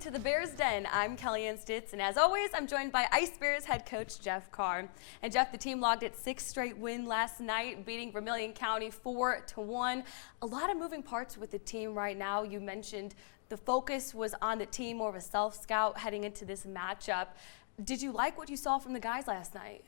to the Bears Den. I'm Kellyanne Stitts, and as always, I'm joined by Ice Bears head coach Jeff Carr. And Jeff, the team logged its sixth straight win last night, beating Vermilion County 4-1. A lot of moving parts with the team right now. You mentioned the focus was on the team, more of a self-scout heading into this matchup. Did you like what you saw from the guys last night?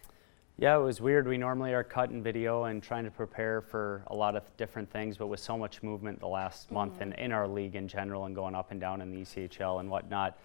Yeah, it was weird. We normally are cutting video and trying to prepare for a lot of different things, but with so much movement the last month and in our league in general and going up and down in the ECHL and whatnot,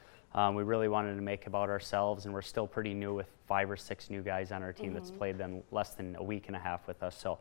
we really wanted to make about ourselves, and we're still pretty new with 5 or 6 new guys on our team that's played them less than a week and a half with us. So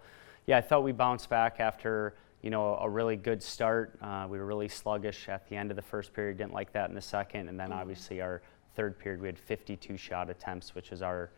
yeah, I thought we bounced back after a really good start. We were really sluggish at the end of the first period, didn't like that in the second, and then obviously our third period we had 52 shot attempts, which is our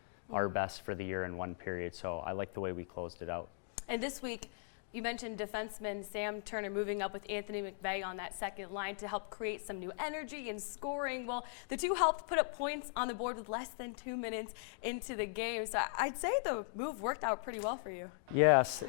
best for the year in one period. So I like the way we closed it out. And this week, you mentioned defenseman Sam Turner moving up with Anthony McVeigh on that second line to help create some new energy and scoring. Well, the two helped put up points on the board with less than 2 minutes into the game. So I'd say the move worked out pretty well for you. Yes,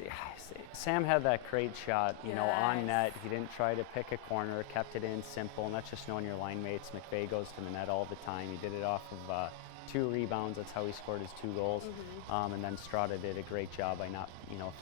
Sam had that great shot, on net. He didn't try to pick a corner, kept it in simple, and that's just knowing your line mates. McVeigh goes to the net all the time. He did it off of 2 rebounds. That's how he scored his 2 goals. And then Strada did a great job by not,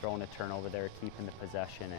throwing a turnover there, keeping the possession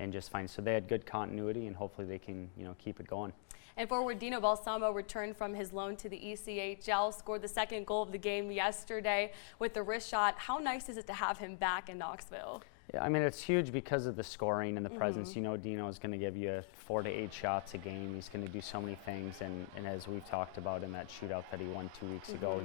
and just fine. So they had good continuity, and hopefully they can, keep it going. And forward Dino Balsamo returned from his loan to the ECHL, scored the second goal of the game yesterday with the wrist shot. How nice is it to have him back in Knoxville? Yeah, I mean, it's huge because of the scoring and the presence. Dino is going to give you 4 to 8 shots a game. He's going to do so many things, and as we've talked about in that shootout that he won 2 weeks ago,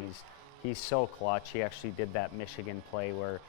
he's so clutch. He actually did that Michigan play where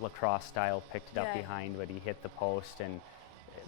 lacrosse style picked it up behind, but he hit the post. And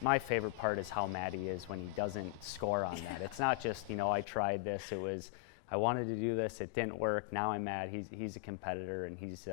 my favorite part is how mad he is when he doesn't score on that. It's not just, I tried this. It was, I wanted to do this. It didn't work. Now I'm mad. He's a competitor, and he's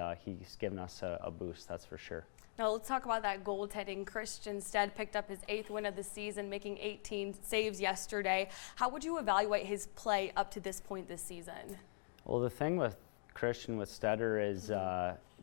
given us a boost, that's for sure. Now let's talk about that goaltending. Christian Stead picked up his 8th win of the season, making 18 saves yesterday. How would you evaluate his play up to this point this season? Well, the thing with Christian, with Steader, is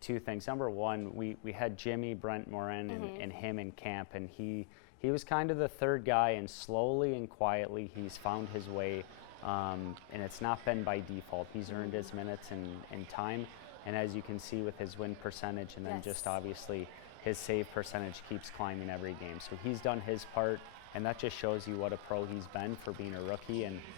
2 things. Number one, we had Jimmy, Brent Morin, and him in camp, and he was kind of the third guy, and slowly and quietly he's found his way, and it's not been by default. He's earned his minutes and time. And as you can see with his win percentage, and then just obviously his save percentage keeps climbing every game. So he's done his part, and that just shows you what a pro he's been for being a rookie. And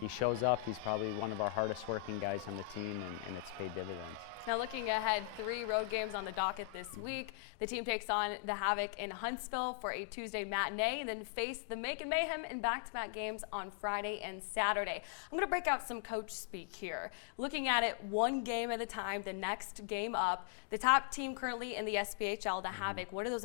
he shows up. He's probably one of our hardest working guys on the team, and it's paid dividends. Now looking ahead, 3 road games on the docket this week. The team takes on the Havoc in Huntsville for a Tuesday matinee, and then face the Macon Mayhem in back-to-back games on Friday and Saturday. I'm going to break out some coach speak here. Looking at it one game at a time, the next game up. The top team currently in the SPHL, the Havoc, what are those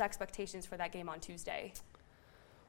expectations for that game on Tuesday?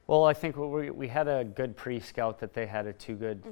Well, I think we had a good pre-scout that they had a 2 good,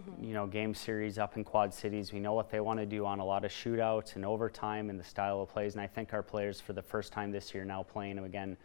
game series up in Quad Cities. We know what they want to do on a lot of shootouts and overtime and the style of plays. And I think our players, for the first time this year, now playing them again,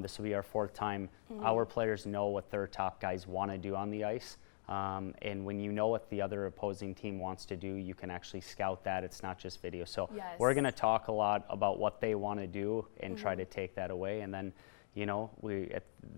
this will be our 4th time. Our players know what their top guys want to do on the ice. And when you know what the other opposing team wants to do, you can actually scout that. It's not just video. So we're going to talk a lot about what they want to do and try to take that away. And then,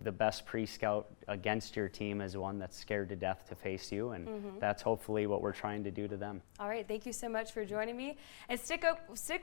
the best pre-scout against your team is one that's scared to death to face you, and that's hopefully what we're trying to do to them. All right, thank you so much for joining me. And stick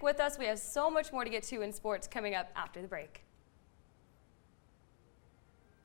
with us. We have so much more to get to in sports coming up after the break.